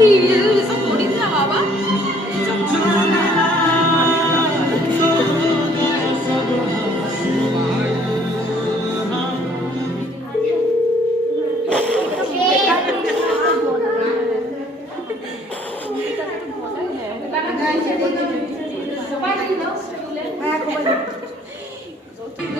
কি এসব করিস না বাবা।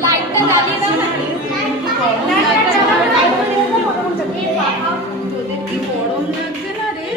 লাইটটা জ্বালিয়ে দাও না। তোদের কি গরম লাগছে না রে?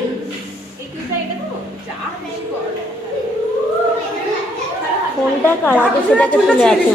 ফোনটা কারাতে সেটাকে তুলে আছে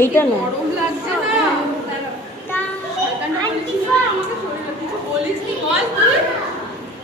এইটা না গরম লাগছে না? বলিস নি বল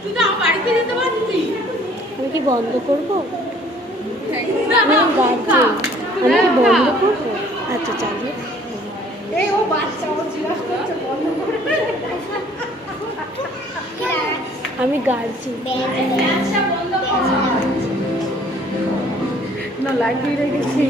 তুই তো আমার বাড়িতে যেতে পারতি। আমি কি বন্ধ করবো? আমি কি বন্ধ করবো? আচ্ছা চালিয়ে এই ও বাচ্চা ও জিজ্ঞাসা করছে বন্ধ করবে। আমি গাড়ছি না লাগিয়ে রেখেছি।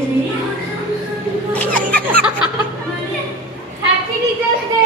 Happy teachers day.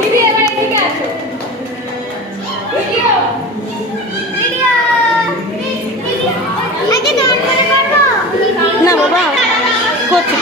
দিদি এবার এদিকে আসো। ভিডিও না বাবা করছি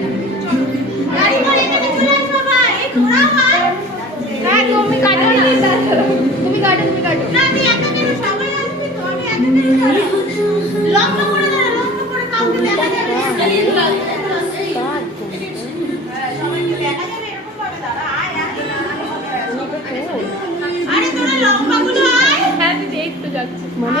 মানে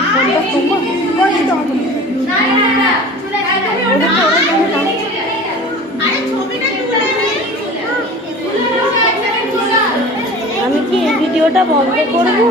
আমি কি এই ভিডিওটা বন্ধ করবো?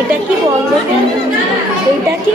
এটা কি বন্ধ করবো? এটা কি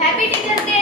happy teachers day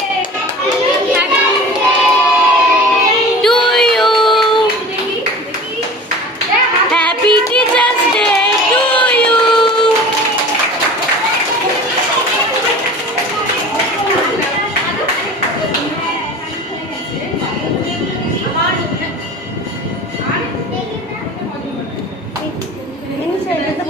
to you happy teachers day to you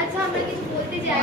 আচ্ছা আমরা কিছু বলতে চাই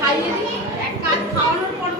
খাইয়ে দিই এক কাজ খাওয়ানোর পর